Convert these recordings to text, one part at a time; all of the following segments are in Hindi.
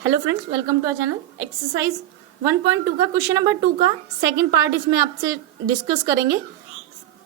Hello friends, welcome to our channel. Exercise 1.2 का क्वेश्चन नंबर 2 का सेकंड पार्ट इसमें आपसे डिस्कस करेंगे,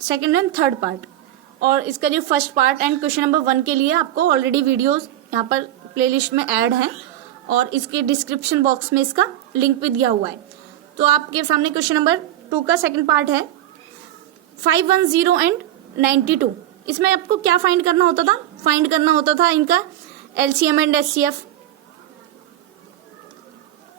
सेकंड एंड थर्ड पार्ट। और इसका जो first part and question number 1 के लिए आपको ऑलरेडी वीडियोस यहाँ पर प्लेलिस्ट में ऐड हैं और इसके डिस्क्रिप्शन बॉक्स में इसका लिंक भी दिया हुआ है। तो आपके सामने क्वेश्चन नंबर 2 का सेकेंड पार्ट है 510 एंड 92। इसमें आपको क्या फाइंड करना होता था? फाइंड करना होता था इनका एलसीएम एंड एचसीएफ,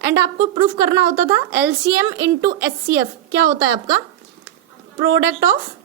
एंड आपको प्रूफ करना होता था एलसीएम इंटू एचसीएफ क्या होता है आपका? Product of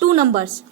two numbers.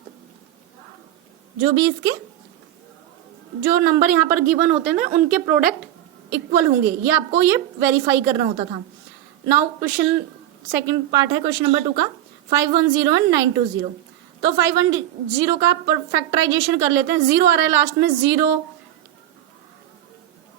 जो भी इसके जो नंबर यहां पर गिवन होते हैं ना, उनके प्रोडक्ट इक्वल होंगे, ये आपको ये वेरीफाई करना होता था। नाउ क्वेश्चन सेकंड पार्ट है क्वेश्चन नंबर 2 का 510 एंड 920। तो 510 का फैक्टराइजेशन कर लेते हैं। 0 आ रहा है लास्ट में, 0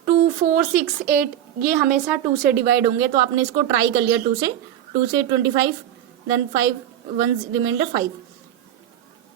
2 4 6 8 ये हमेशा 2 से डिवाइड होंगे। तो आपने इसको ट्राई कर लिया 2 से 25, देन 5 1 रिमाइंडर 5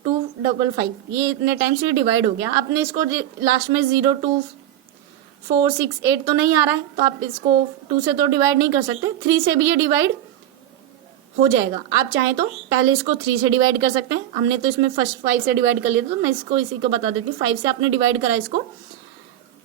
2 5 ये इतने टाइम से डिवाइड हो गया। आपने इसको लास्ट में 0 2 4 6 8 तो नहीं आ रहा है, तो आप इसको 2 से तो डिवाइड नहीं कर सकते, 3 से भी ये डिवाइड हो जाएगा। आप चाहें तो पहले इसको 3 से डिवाइड कर सकते हैं। हमने तो इसमें फर्स्ट 5 से डिवाइड कर लिया था, तो मैं इसको इसी को बता देती हूँ। 5 से आपने डिवाइड करा इसको,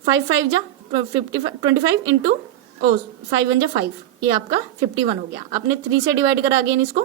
5 5 जा 25 इंटू 5 1 जा 5, ये आपका 51 हो गया। आपने 3 से डिवाइड करा अगेन इसको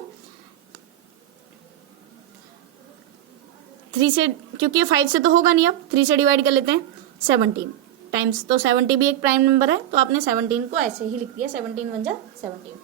3 से, क्योंकि ये 5 से तो होगा नहीं, अब 3 से डिवाइड कर लेते हैं 17 टाइम्स। तो 70 भी एक प्राइम नंबर है, तो आपने 17 को ऐसे ही लिख दिया, 17 1 जा 17।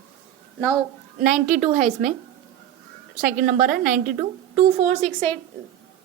नाउ 92 है, इसमें सेकंड नंबर है 92। 2 4 6 8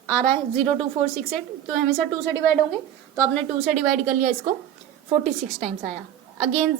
आ रहा है, 0 2 4 6 8 तो हमेशा 2 से डिवाइड होंगे। तो आपने 2 से डिवाइड कर लिया इसको, 46 टाइम्स आया। अगेन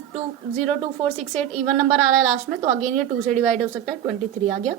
0 2 4 6 8 इवन नंबर आ रहा है लास्ट में, तो अगेन ये 2 से डिवाइड हो सकता है, 23 आ गया।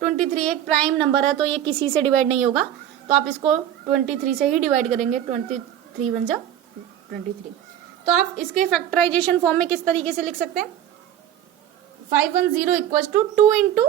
23 एक प्राइम नंबर है, तो ये किसी से डिवाइड नहीं होगा, तो आप इसको 23 से ही डिवाइड करेंगे। 23 1 जा 23। तो आप इसके फैक्टराइजेशन फॉर्म में किस तरीके से लिख सकते हैं? 510 इक्वल्स टू 2 इंटू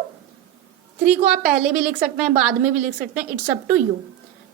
3 को आप पहले भी लिख सकते हैं, बाद में भी लिख सकते हैं, इट्स अप टू यू।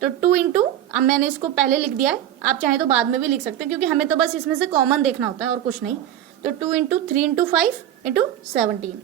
तो 2 इंटू, अब मैंने इसको पहले लिख दिया है, आप चाहें तो बाद में भी लिख सकते हैं, क्योंकि हमें तो बस इसमें से कॉमन देखना होता है और कुछ नहीं। तो 2 इंटू 3 इंटू 5 इंटू 17।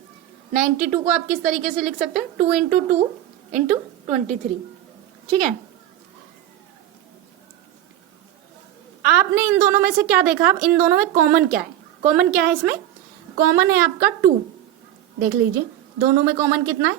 92 को आप किस तरीके से लिख सकते हैं? 2 इंटू 2 इंटू 23। ठीक है, आपने इन दोनों में से क्या देखा? अब इन दोनों में कॉमन क्या है? कॉमन क्या है इसमें? कॉमन है आपका 2। देख लीजिए दोनों में कॉमन कितना है?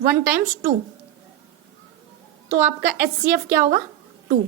1 टाइम्स 2। तो आपका एचसीएफ क्या होगा? 2।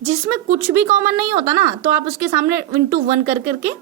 जिसमें कुछ भी कॉमन नहीं होता ना, तो आप उसके सामने इंटू 1 कर करके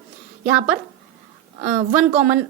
यहाँ पर 1 कॉमन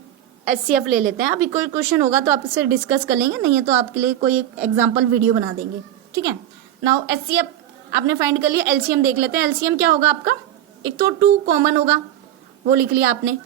एचसीएफ ले लेते हैं। अभी कोई क्वेश्चन होगा तो आप इससे डिस्कस कर लेंगे, नहीं है तो आपके लिए कोई एक एग्जाम्पल वीडियो बना देंगे। ठीक है, नाउ एचसीएफ आपने फाइंड कर लिया। एलसीएम देख लेते हैं। एलसीएम क्या होगा आपका? एक तो 2 कॉमन होगा, वो लिख लिया आपने,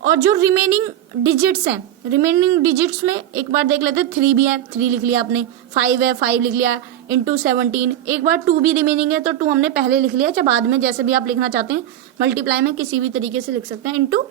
और जो रिमेनिंग डिजिट्स हैं, रिमेनिंग डिजिट्स में एक बार देख लेते हैं। 3 भी है, 3 लिख लिया आपने। 5 है, 5 लिख लिया। इंटू 17 एक बार 2 भी रिमेनिंग है, तो 2 हमने पहले लिख लिया, चाहे बाद में जैसे भी आप लिखना चाहते हैं। मल्टीप्लाई में किसी भी तरीके से लिख सकते हैं। इंटू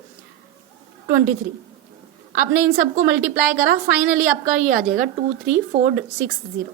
23 आपने इन सबको मल्टीप्लाई करा, फाइनली आपका ये आ जाएगा 2 3 4 6 0।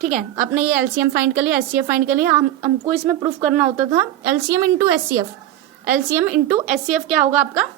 ठीक है, आपने ये एलसीएम फाइंड कर लिया, एचसीएफ फाइंड कर लिया। हमको इसमें प्रूफ करना होता था LCM into HCF. LCM into HCF क्या होगा आपका?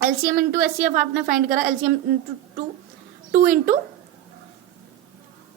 एलसीएम इंटू एचसीएफ आपने फाइंड करा, एलसीएम इंटू 2 इंटू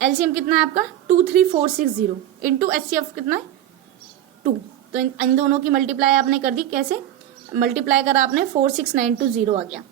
एलसीएम कितना है आपका? 2 3 4 6 0 इंटू एचसीएफ कितना है? 2। तो इन दोनों की मल्टीप्लाई आपने कर दी। कैसे मल्टीप्लाई करा आपने? 4 6 9 2 0 आ गया।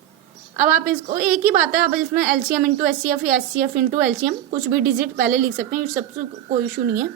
अब आप इसको, एक ही बात है, अब इसमें एलसीएम इंटू एचसीएफ या एचसीएफ इंटू एलसीएम कुछ भी डिजिट पहले लिख सकते हैं, इस सबसे कोई इशू नहीं है।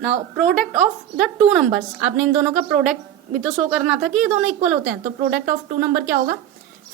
Now product of the 2 numbers, आपने इन दोनों का प्रोडक्ट भी तो शो करना था कि ये दोनों इक्वल होते हैं। तो प्रोडक्ट ऑफ 2 नंबर क्या होगा?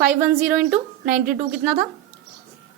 510 इंटू 92 कितना था?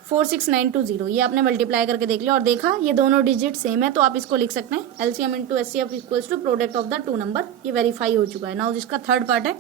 46920। ये आपने मल्टीप्लाई करके देख लिया और देखा ये दोनों डिजिट सेम है, तो आप इसको लिख सकते हैं LCM into HCF equals to product of the 2 number. ये वेरीफाई हो चुका है। नाउ जिसका थर्ड पार्ट है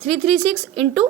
336 इंटू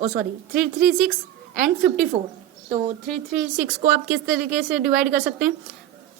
336 एंड 54। तो 336 को आप किस तरीके से डिवाइड कर सकते हैं?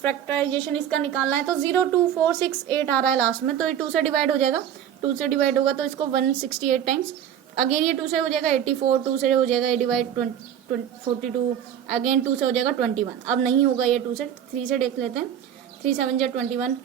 फैक्टराइजेशन इसका निकालना है, तो 0 2 4 6 8 आ रहा है लास्ट में, तो ये 2 से डिवाइड हो जाएगा। 2 से डिवाइड होगा तो इसको 168 टाइम्स, अगेन ये 2 से हो जाएगा 84, 2 से हो जाएगा ये डिवाइड 42, अगेन 2 से हो जाएगा 21। अब नहीं होगा ये 2 से, 3 से देख लेते हैं। 3 7 जा 21,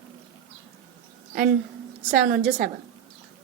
एंड 7 1 7,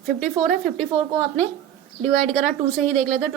54 है। 54 को आपने डिवाइड करा 2 से ही देख लेते हैं,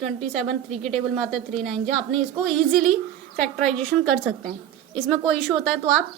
27 3 के टेबल में आता है 3 9 जो आपने इसको इजीली फैक्टराइजेशन कर सकते हैं। इसमें कोई इशू होता है तो आप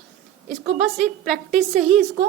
इसको बस एक प्रैक्टिस से ही इसको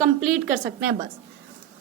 कंप्लीट कर सकते हैं बस।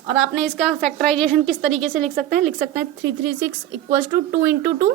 और आपने इसका फैक्टराइजेशन किस तरीके से लिख सकते हैं, लिख सकते हैं 336 equals to 2 into 2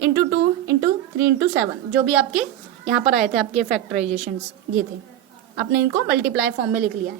into 2 into 3 into 7, जो भी आपके यहाँ पर आए थे आपके फैक्टराइजेशंस ये थे, आपने इनको मल्टीप्लाई फॉर्म में लिख लिया है।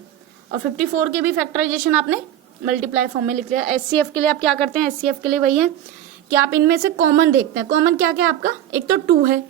और 54 के भी फैक्टराइजेशन आपने मल्टीप्लाई फॉर्म में लिख लिया। एचसीएफ के लिए आप क्या करते हैं, एचसीएफ के लिए वही है कि आप इनमें से कॉमन देखते हैं। कॉमन क्या क्या है आपका, एक तो 2 है,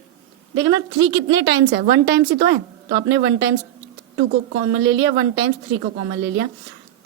देखना 3 कितने टाइम्स है, 1 टाइम्स ही तो है, तो आपने 1 टाइम्स 2 को कॉमन ले लिया, 1 टाइम्स 3 को कॉमन ले लिया,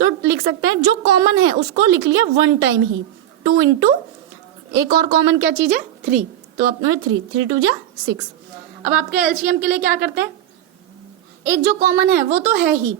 तो लिख सकते हैं जो कॉमन है उसको लिख लिया 1 टाइम ही, 2 इंटू एक और कॉमन क्या चीज है 3, तो अपने 3 2 जा 6। अब आपके एलसीएम के लिए क्या करते हैं, एक जो कॉमन है वो तो है ही,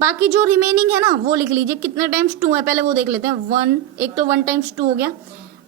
बाकी जो रिमेनिंग है ना वो लिख लीजिए। कितने टाइम्स 2 है पहले वो देख लेते हैं। 1, एक तो 1 टाइम्स 2 हो गया,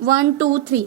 1 2 3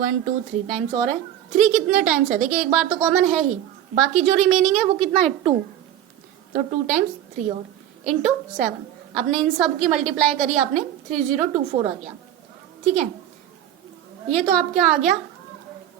1 2 3 टाइम्स और है 3 कितने टाइम्स है, देखिए एक बार तो कॉमन है ही, बाकी जो रिमेनिंग है वो कितना है 2, तो 2 टाइम्स 3 और इंटू 7। आपने इन सब की मल्टीप्लाई करी, आपने 3024 आ गया। ठीक है, ये तो आपका आ गया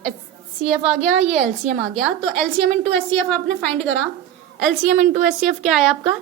एचसीएफ आ गया, ये एलसीएम आ गया। तो एलसीएम इंटू एचसीएफ आपने फाइंड करा, एलसीएम इंटू एचसीएफ क्या आया आपका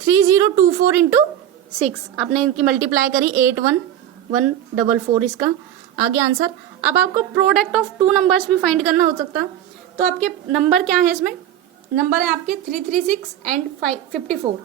3024 इंटू 6, आपने इनकी मल्टीप्लाई करी 81144 इसका आ गया आंसर। अब आपको प्रोडक्ट ऑफ 2 नंबर्स भी फाइंड करना हो सकता है, तो आपके नंबर क्या है इसमें, नंबर है आपके 336 एंड 54,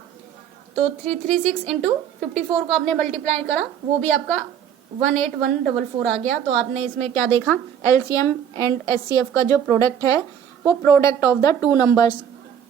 तो 336 इंटू 54 को आपने मल्टीप्लाई करा, वो भी आपका 18144 आ गया। तो आपने इसमें क्या देखा, एलसीएम एंड एचसीएफ का जो प्रोडक्ट है वो प्रोडक्ट ऑफ द 2 नंबर्स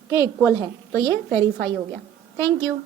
के इक्वल है, तो ये वेरीफाई हो गया। Thank you.